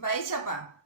Chapa,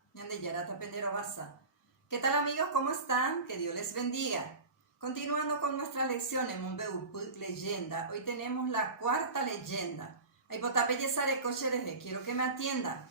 ¿qué tal amigos? ¿Cómo están? Que Dios les bendiga. Continuando con nuestra lección en Monbeuput leyenda, hoy tenemos la cuarta leyenda. Quiero que me atiendan.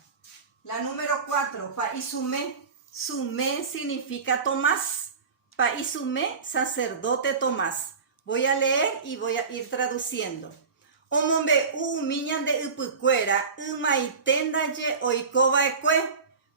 La número 4, Paisumé. Sumé significa Tomás. Paisumé, sacerdote Tomás. Voy a leer y voy a ir traduciendo. Omombe miñan de upucuera, umaitendaye oikoba ekue.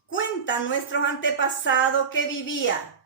Cuenta nuestros antepasados que vivía.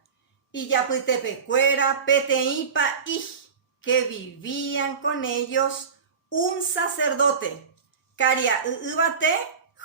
Y yaputepecuera, peteipa ij, que vivían con ellos un sacerdote. Caria ubate,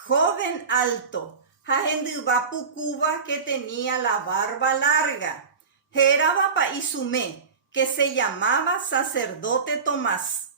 joven alto. Jajendubapu Cuba, que tenía la barba larga. Jeraba Paisumé, que se llamaba sacerdote Tomás.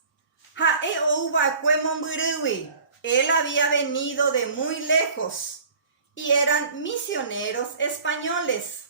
Él había venido de muy lejos y eran misioneros españoles.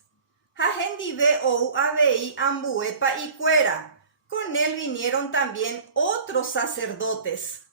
Con él vinieron también otros sacerdotes.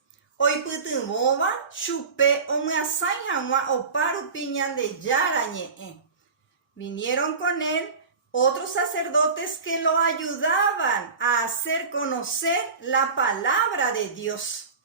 Vinieron con él otros sacerdotes que lo ayudaban a hacer conocer la palabra de Dios.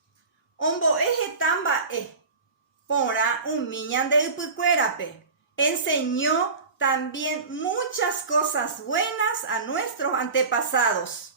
Enseñó también muchas cosas buenas a nuestros antepasados.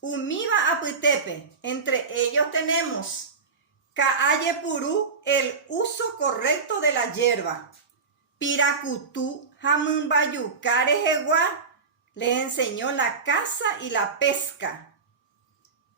Umiba aputepe, entre ellos tenemos Kaaye Purú, el uso correcto de la hierba. Piracutú, Jamumbayucare Jeguá, les enseñó la caza y la pesca.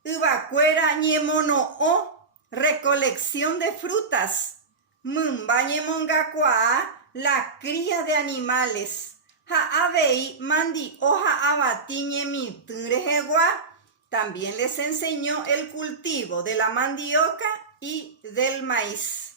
Ubacuera Ñemono'o, recolección de frutas. Mumbañemongacuá, la cría de animales. Jaabei mandi hoja abatiñe miture Jeguá, también les enseñó el cultivo de la mandioca y del maíz.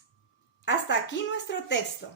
Hasta aquí nuestro texto.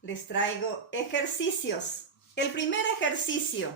Les traigo ejercicios. El primer ejercicio.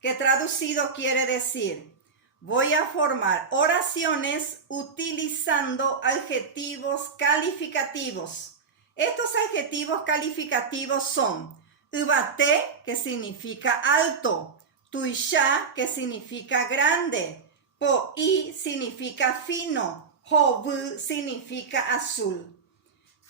Que traducido quiere decir: voy a formar oraciones utilizando adjetivos calificativos. Estos adjetivos calificativos son ubate, que significa alto, tuisha, que significa grande, po'i significa fino, hobu significa azul.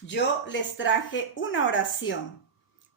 Yo les traje una oración.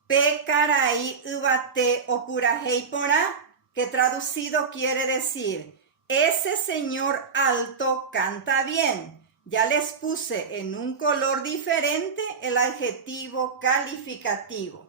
Pe carai ubate opurahei porá, que traducido quiere decir: ese señor alto canta bien. Ya les puse en un color diferente el adjetivo calificativo.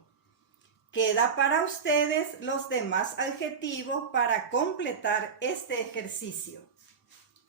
Queda para ustedes los demás adjetivos para completar este ejercicio.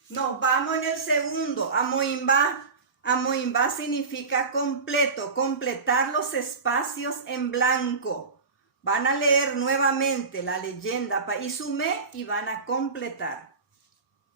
Nos vamos en el segundo, amoimba. Amoimba significa completo, completar los espacios en blanco. Van a leer nuevamente la leyenda Paisumé y van a completar.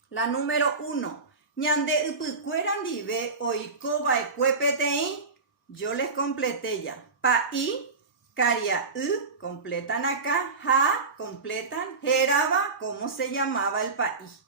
La número 1. Ñande upucuerandive oikoba ecuepetei. Yo les completé ya. Pa'i, caria completan acá. Ja, completan. Jeraba, ¿cómo se llamaba el país?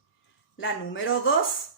La número 2.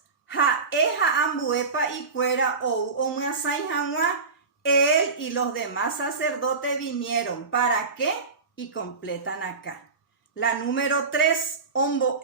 Él y los demás sacerdotes vinieron. ¿Para qué? Y completan acá. La número 3.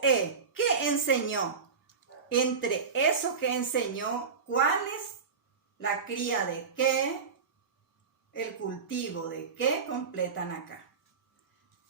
¿Qué enseñó? Entre eso que enseñó, ¿cuál es la cría de qué? El cultivo de qué, completan acá.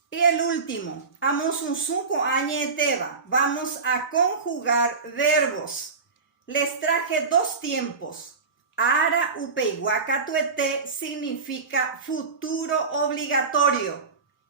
Y el último, amosunsuco añeteba. Vamos a conjugar verbos. Les traje dos tiempos. Ara upeiguacatuete significa futuro obligatorio,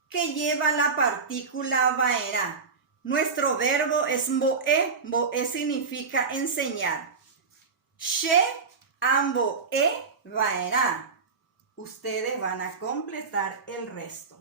que lleva la partícula vaera. Nuestro verbo es mboe. Mboe significa enseñar. She amboe vaera. Ustedes van a completar el resto.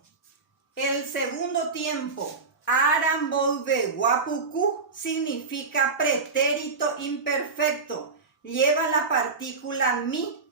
El segundo tiempo. Aramboibe guapucu significa pretérito imperfecto. Lleva la partícula mi.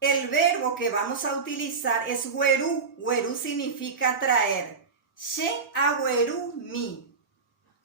El verbo que vamos a utilizar es huerú. Huerú significa traer. She agüerú mi.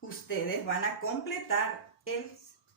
ustedes van a completar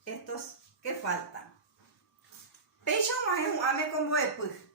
estos que faltan.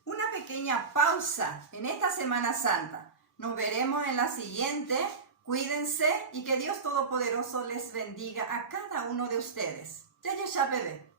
Una pequeña pausa en esta Semana Santa. Nos veremos en la siguiente. Cuídense y que Dios Todopoderoso les bendiga a cada uno de ustedes. Ya, bebé.